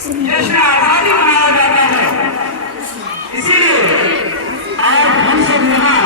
जश्न आजादी मनाया जाता है। इसीलिए आज हम सब यहाँ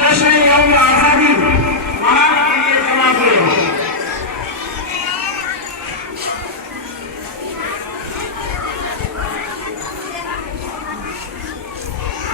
जश्न यौम आजादी मनाने के लिए जमा हुए हैं।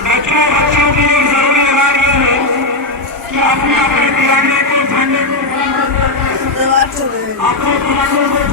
बच्चों की एक जरूरी बात यह है कि अपने अपने तिरंगे को झंडे को अपने तिरंगे को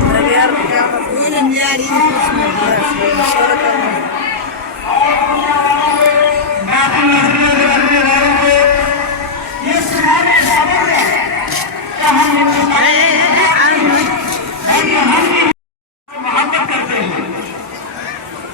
मोहब्बत करते हैं।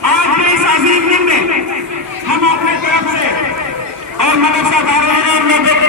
आज के इस अजीम दिन में हम अपने तरफ से और मदरसा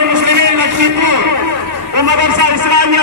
मुस्लिम लक्ष्मीपुर और मदरसा इस्लामिया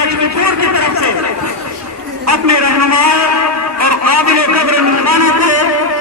लक्ष्मीपुर की तरफ से अपने रहनुमा और काबिल कब्र मेहमानों को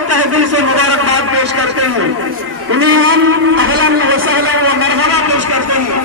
तहे दिल से मुबारकबाद पेश करते हैं। उन्हें हम अहलन व सहलन व मरहबा पेश करते हैं।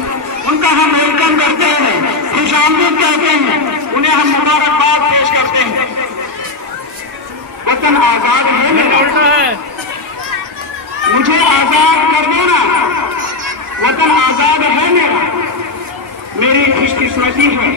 उनका हम वेलकम करते हैं, खुशामदीद कहते हैं, उन्हें हम मुबारकबाद पेश करते हैं। वतन आजाद है मेरा, मुझे आजाद कर देना। वतन आजाद है मेरा, मेरी खुशकिस्मती है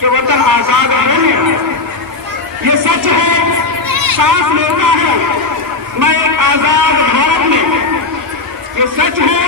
कि वतन आजाद है मेरा। ये सच है, सांस लेता है मैं एक आजाद भारत में। ये सच है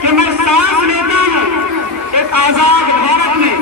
कि मैं सांस लेता हूँ एक आजाद भारत में,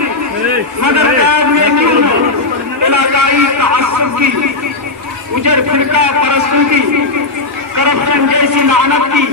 मगर कैद में क्यों हूँ इलाकाई तअस्सुब की, उजर फिरका परस्ती की, करप्शन जैसी लानत की,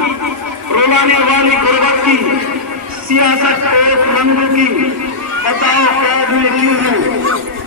रुलाने वाली गुर्बत की, सियासत एक मंद की। बताओ कैद में क्यों हूँ,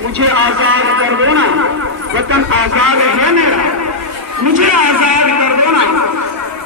मुझे आजाद कर दो ना। वतन आजाद है मेरा, मुझे आजाद कर दो ना।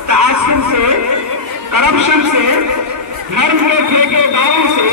तअस्सुब से, करप्शन से, धर्म के ठेकेदारों से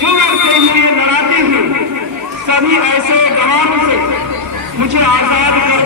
जो करते हुए लड़ाती हूँ, सभी ऐसे गवाहों से मुझे आजाद कर